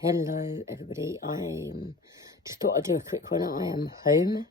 Hello everybody, I just thought I'd do a quick one. I am home,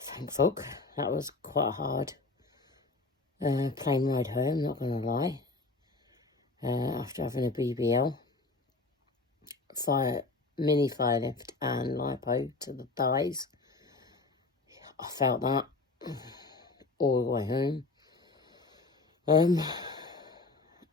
thank fuck. That was quite a hard plane ride home, not gonna lie. After having a BBL, mini fire lift and lipo to the thighs. I felt that all the way home.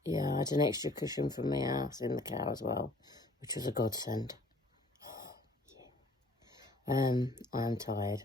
Yeah, I had an extra cushion from my house in the car as well, which was a godsend. I am tired.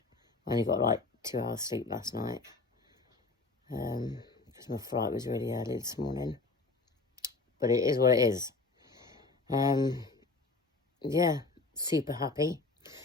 I only got like 2 hours sleep last night. Because my flight was really early this morning. But it is what it is. Yeah, super happy.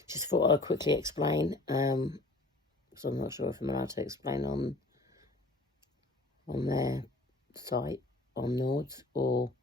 Just thought I'd quickly explain. Because I'm not sure if I'm allowed to explain on their site, on Nords, or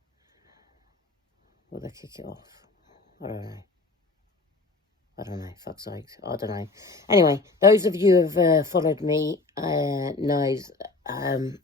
will they kick it off? I don't know, fuck's sakes, I don't know. Anyway, those of you who have followed me knows, fucking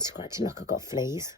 scratching like I got fleas.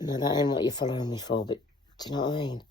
No, that ain't what you're following me for, but do you know what I mean?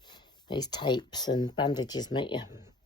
These tapes and bandages make you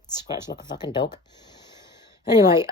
scratch like a fucking dog. Anyway,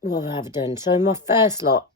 what have I done? So my first lot,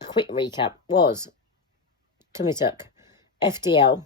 a quick recap, was tummy tuck, FDL,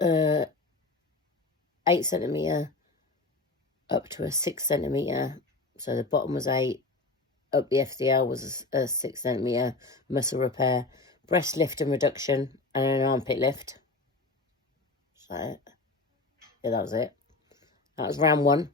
8cm up to a 6cm. So the bottom was 8, up the FDL was a 6cm muscle repair, breast lift and reduction, and an armpit lift. So yeah, that was it. That was round 1.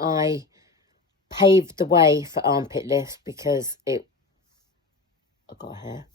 I paved the way for armpit lifts because I got hair.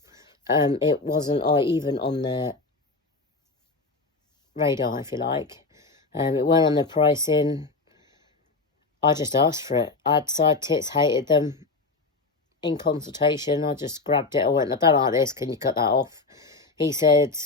It wasn't even on the radar, if you like. It went on the pricing. I just asked for it. I had side tits, hated them. In consultation, I just grabbed it. I went, I don't like this. Can you cut that off? He said,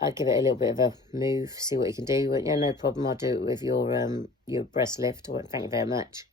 I'd give it a little bit of a move, see what you can do. He went, yeah, no problem. I'll do it with your breast lift. I went, thank you very much.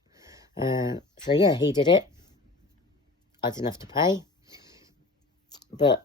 So yeah, he did it. I didn't have to pay. But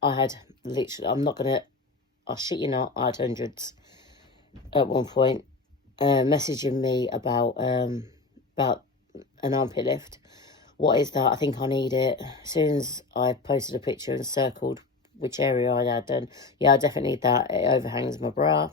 I had literally, I'll shit you not, I had hundreds at one point messaging me about an armpit lift. What is that? I think I need it. As soon as I posted a picture and circled which area I had done, yeah, I definitely need that. It overhangs my bra.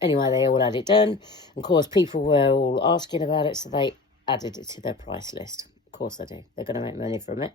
Anyway, they all had it done. Of course, people were all asking about it, so they added it to their price list. Of course they do. They're going to make money from it.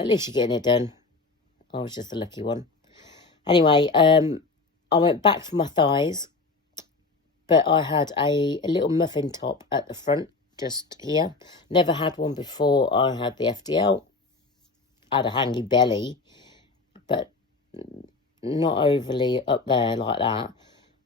At least you're getting it done. I was just the lucky one. Anyway, I went back for my thighs, but I had a little muffin top at the front, just here. Never had one before I had the FDL. I had a hangy belly, but not overly up there like that.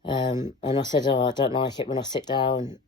And I said, oh, I don't like it when I sit down.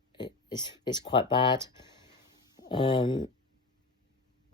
It's quite bad.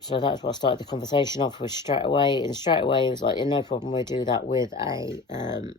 So that's what I started the conversation off with straight away. And straight away, it was like, yeah, no problem, we'll do that with a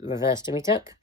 reverse tummy tuck.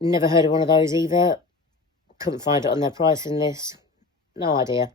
Never heard of one of those either. Couldn't find it on their pricing list. No idea.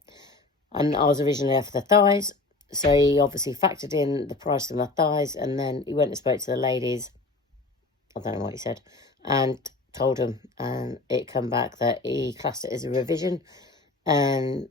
And I was originally there for the thighs. So he obviously factored in the price of my thighs. And then he went and spoke to the ladies. I don't know what he said. And told them. And it come back that he classed it as a revision. And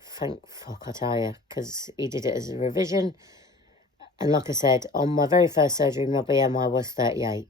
thank fuck, I tell you, because he did it as a revision. And like I said, on my very first surgery, my BMI was 38.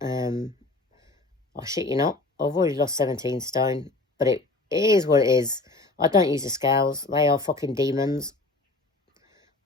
I shit you not, I've already lost 17 stone, but it is what it is. I don't use the scales. They are fucking demons.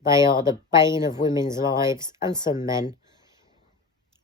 They are the bane of women's lives and some men.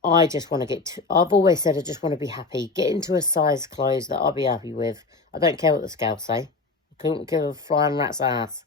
I just want to I've always said I just want to be happy. Get into a size clothes that I'll be happy with. I don't care what the scales say. Couldn't give a flying rat's ass.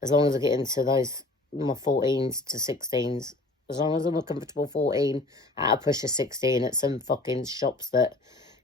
As long as I get into my 14s to 16s. As long as I'm a comfortable 14 at a push of 16 at some fucking shops that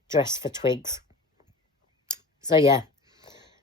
dress for twigs. So yeah.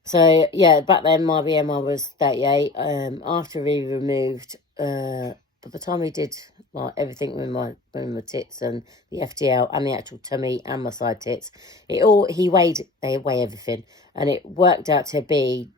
So yeah, back then my BMI was 38. After he removed, by the time he did like everything with my tits and the FDL and the actual tummy and my side tits, they weigh everything, and it worked out to be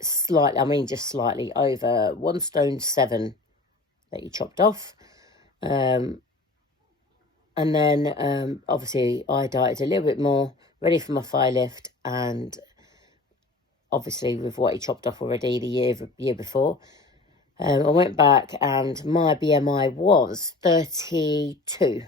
slightly, I mean just slightly over 1 stone 7 that he chopped off. And then obviously I dieted a little bit more, ready for my thigh lift, and obviously with what he chopped off already the year before. I went back and my BMI was 32,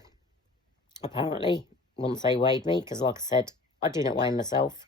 apparently, once they weighed me, because like I said, I do not weigh myself.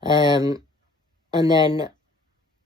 And then,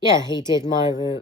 yeah, he did my,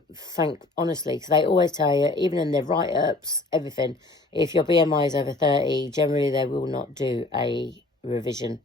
honestly, because they always tell you, even in their write-ups, everything, if your BMI is over 30, generally they will not do a revision.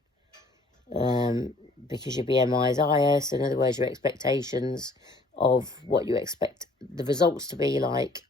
Because your BMI is higher, so in other words, your expectations of what you expect the results to be like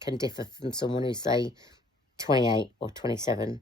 can differ from someone who's, say, 28 or 27.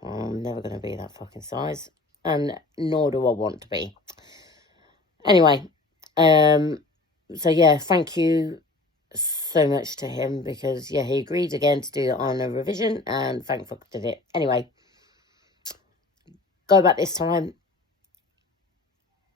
I'm never going to be that fucking size, and nor do I want to be. Anyway, so yeah, thank you so much to him, because yeah, he agreed again to do the honor revision, and thank fuck did it. Anyway, go back this time.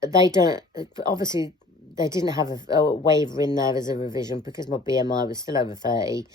They don't, obviously they didn't have a waiver in there as a revision because my BMI was still over 30.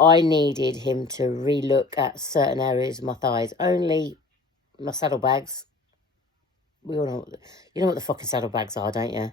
I needed him to relook at certain areas of my thighs, only my saddlebags. We all know, you know what the fucking saddlebags are, don't you?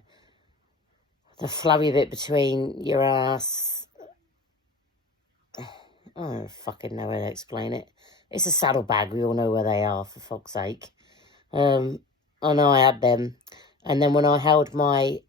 The flabby bit between your ass. I don't fucking know how to explain it. It's a saddlebag. We all know where they are, for fuck's sake. I know I had them. And then when I held my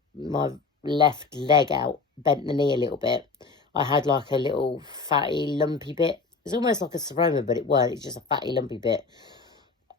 left leg out, bent the knee a little bit, I had like a little fatty, lumpy bit. It's almost like a seroma, but it weren't. It's just a fatty, lumpy bit.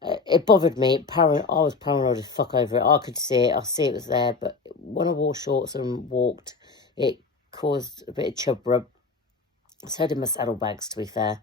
It bothered me. I was paranoid as fuck over it. I could see it. I see it was there. But when I wore shorts and walked, it caused a bit of chub rub. So did my saddlebags, to be fair.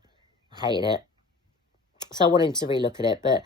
I hated it. So I wanted to relook at it. But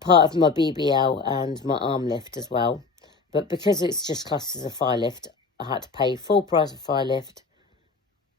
part of my BBL and my arm lift as well. But because it's just classed as a thigh lift, I had to pay full price of thigh lift,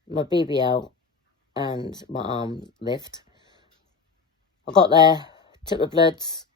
my BBL and my arm lift. I got there, took my bloods,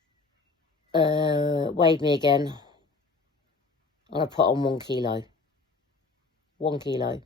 weighed me again, and I put on 1 kilo. 1 kilo.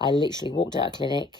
I literally walked out of clinic.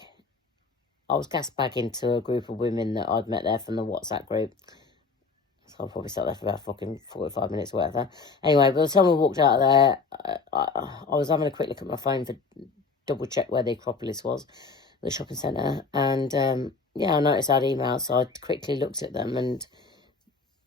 I was gassed back into a group of women that I'd met there from the WhatsApp group. So I'll probably sat there for about fucking 45 minutes or whatever. Anyway, by the time I walked out of there, I was having a quick look at my phone for double check where the Acropolis was, the shopping centre. And yeah, I noticed I had emails, so I quickly looked at them, and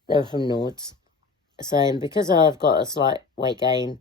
they were from Nords, saying because I've got a slight weight gain,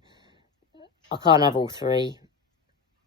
I can't have all 3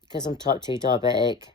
because I'm type 2 diabetic,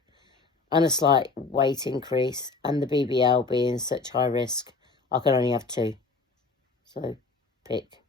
and a slight weight increase, and the BBL being such high risk, I can only have 2. So, pick.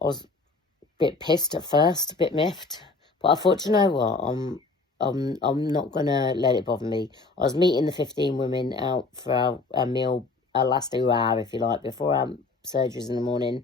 I was a bit pissed at first, a bit miffed, but I thought, you know what, I'm not gonna let it bother me. I was meeting the 15 women out for our meal, our last hour, if you like, before our surgeries in the morning.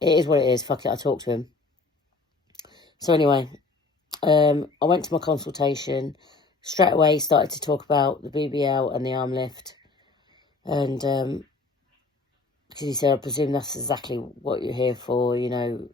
It is what it is. Fuck it, I talked to him. So anyway, I went to my consultation. Straight away, started to talk about the BBL and the arm lift. And because he said, I presume that's exactly what you're here for, you know,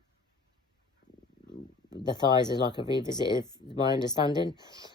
the thighs are like a revisit of my understanding.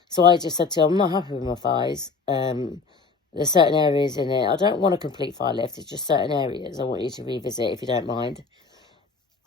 So I just said to him, I'm not happy with my thighs. There's certain areas in it. I don't want a complete thigh lift. It's just certain areas I want you to revisit, if you don't mind.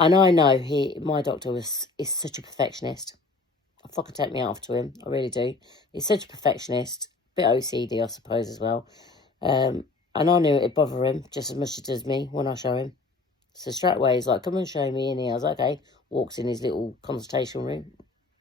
And I know my doctor is such a perfectionist. I fucking take me out to him. I really do. He's such a perfectionist. Bit OCD, I suppose, as well. And I knew it'd bother him just as much as it does me when I show him. So straight away, he's like, come and show me in here. I was like, okay. Walks in his little consultation room.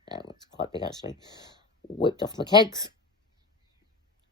It's quite big, actually. Whipped off my kegs.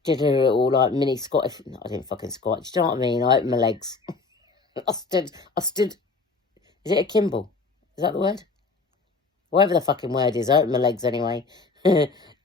Did a little, like, mini squat. I didn't fucking squat. Do you know what I mean? I opened my legs. I stood. Is it a Kimball? Is that the word? Whatever the fucking word is, I opened my legs anyway.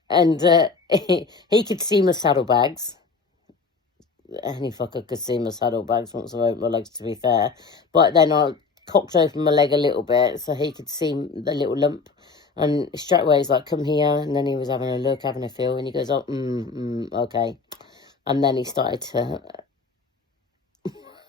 And he could see my saddlebags. Any fucker could see my saddlebags once I opened my legs, to be fair. But then I cocked open my leg a little bit so he could see the little lump. And straight away he's like, come here. And then he was having a look, having a feel. And he goes, oh, okay. And then he started to...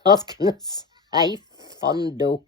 I was going to say fondle.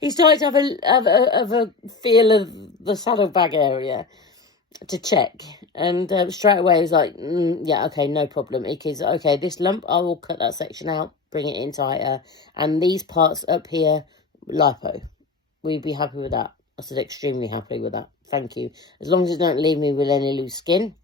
He started to have a feel of the saddlebag area to check, and straight away he was like, yeah, okay, no problem. He said, okay, this lump, I will cut that section out, bring it in tighter, and these parts up here, lipo. We'd be happy with that. I said, extremely happy with that. Thank you. As long as it don't leave me with any loose skin,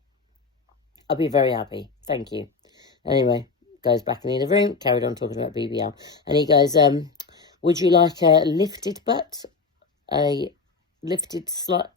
I'll be very happy. Thank you. Anyway, goes back in the other room, carried on talking about BBL. And he goes, would you like a lifted butt, a lifted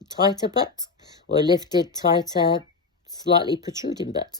tighter butt, or a lifted tighter, slightly protruding butt?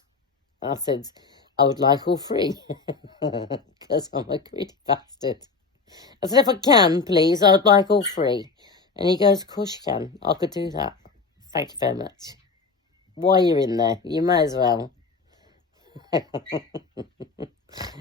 I said, I would like all three, because I'm a greedy bastard. I said, if I can, please, I would like all three. And he goes, of course you can. I could do that. Thank you very much. While you're in there, you may as well.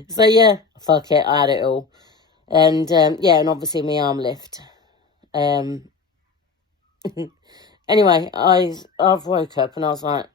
So, yeah, fuck it. I had it all. And, yeah, and obviously my arm lift. Anyway, I've woke up and I was like,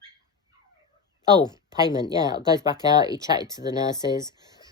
oh, payment, yeah. It goes back out. He chatted to the nurses.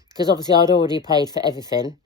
Because obviously I'd already paid for everything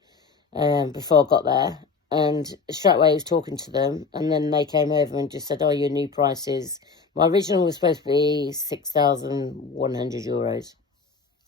before I got there. And straight away he was talking to them. And then they came over and just said, oh, your new price is... My original was supposed to be €6,100.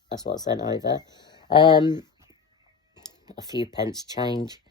That's what I sent over. A few pence change.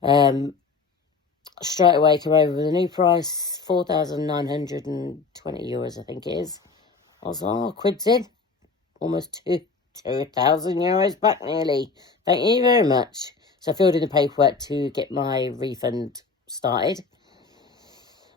Straight away came over with a new price, €4,920, I think it is. I was like, oh, quid's in. Almost €2,000 back nearly. Thank you very much. So I filled in the paperwork to get my refund started.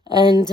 And,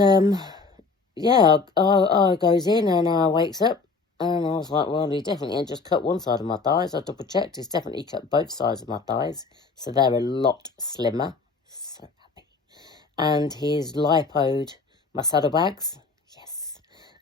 yeah, I goes in and I wakes up. And I was like, well, he definitely ain't just cut one side of my thighs. I double checked. He's definitely cut both sides of my thighs. So they're a lot slimmer. So happy. And he's lipoed my saddlebags. Yes.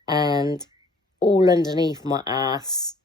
And all underneath my ass.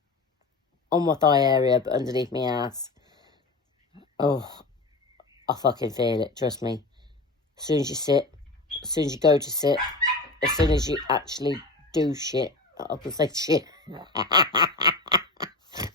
On my thigh area, but underneath my ass. Oh, I fucking feel it. Trust me. As soon as you sit. As soon as you go to sit. As soon as you actually do shit. I can say shit.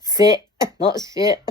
Sit, not shit.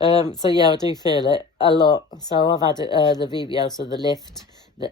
So yeah, I do feel it a lot. So I've had the BBL, so the lift,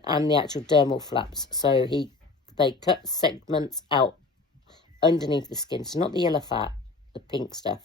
and the actual dermal flaps. So they cut segments out underneath the skin. So not the yellow fat, the pink stuff.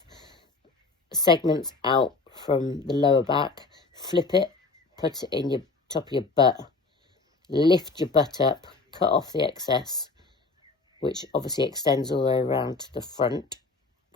Segments out from the lower back. Flip it, put it in your top of your butt. Lift your butt up, cut off the excess, which obviously extends all the way around to the front,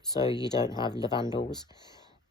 so you don't have lavandles,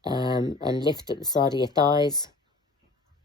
and lift at the side of your thighs,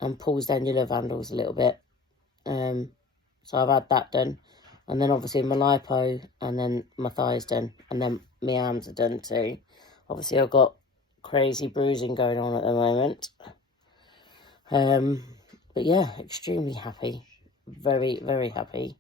and pulls down your lavandles a little bit. So I've had that done, and then obviously my lipo, and then my thighs done, and then my arms are done too. Obviously I've got crazy bruising going on at the moment. But yeah, extremely happy. Very, very happy.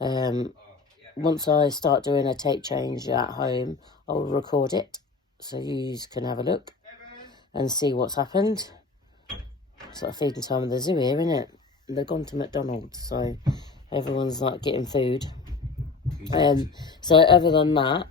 Once I start doing a tape change at home, I'll record it so you can have a look and see what's happened. Sort of feeding time of the zoo here, isn't it? They've gone to McDonald's, so everyone's like getting food. So other than that,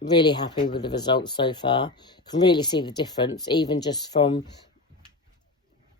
really happy with the results so far. Can really see the difference, even just from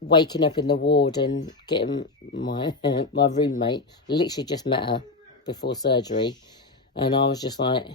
waking up in the ward and getting my my roommate. Literally just met her before surgery, and I was just like,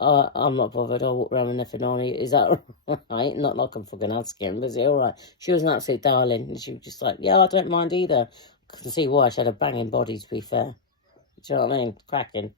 I'm not bothered. I'll walk around with nothing on. Is that right? Not like I'm fucking asking, but is it all right? She was an absolute darling, and she was just like, yeah, I don't mind either. I can see why. She had a banging body, to be fair. Do you know what I mean? Cracking.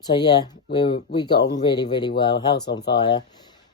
So yeah, we got on really, really well. House on fire.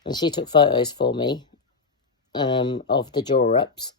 And she took photos for me of the draw-ups.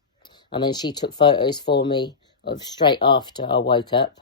And then she took photos for me of straight after I woke up.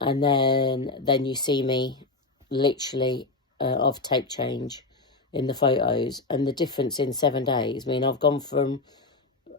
And then you see me literally of tape change in the photos. And the difference in 7 days. I mean, I've gone from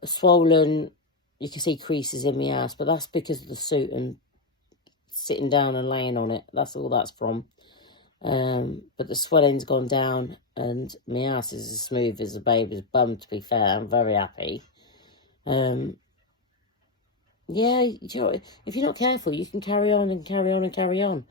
swollen, you can see creases in my ass, but that's because of the suit and sitting down and laying on it. That's all that's from. But the swelling's gone down and my ass is as smooth as a baby's bum, to be fair. I'm very happy. Yeah, you know, if you're not careful, you can carry on and carry on and carry on.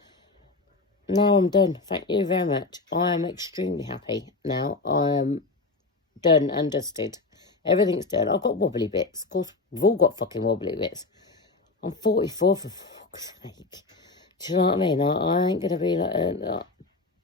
now I'm done. Thank you very much. I am extremely happy now. I am done and dusted. Everything's done. I've got wobbly bits. Of course, we've all got fucking wobbly bits. I'm 44 for fuck's sake. Do you know what I mean? I ain't going to be like a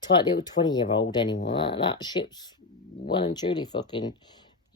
tight little 20-year-old anymore. That ship's well and truly fucking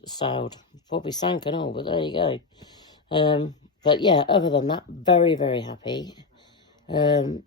sailed. Probably sank and all, but there you go. But yeah, other than that, very, very happy. Met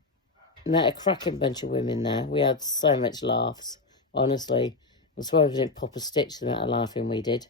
a cracking bunch of women there. We had so much laughs, honestly. I'm surprised we didn't pop a stitch the amount of laughing we did.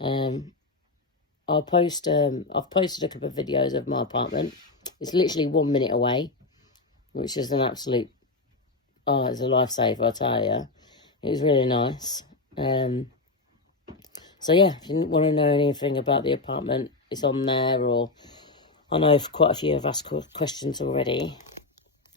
I've posted a couple of videos of my apartment. It's literally 1 minute away, which is an absolute, it's a lifesaver, I tell you. It was really nice. So yeah, if you want to know anything about the apartment, it's on there, or I know quite a few have asked questions already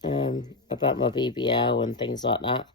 about my BBL and things like that.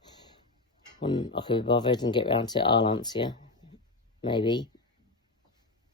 When I could be bothered and get round to it, I'll answer you. Maybe.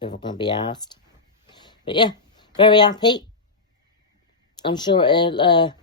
If I'm going to be asked. But yeah, very happy. I'm sure it'll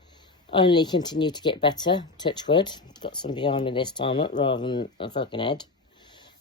only continue to get better. Touch wood. Got some behind me this time up rather than a fucking head.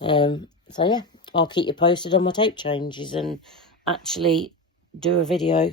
So yeah, I'll keep you posted on my tape changes and actually do a video.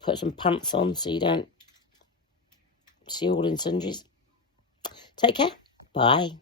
Put some pants on so you don't see all in sundries. Take care. Bye.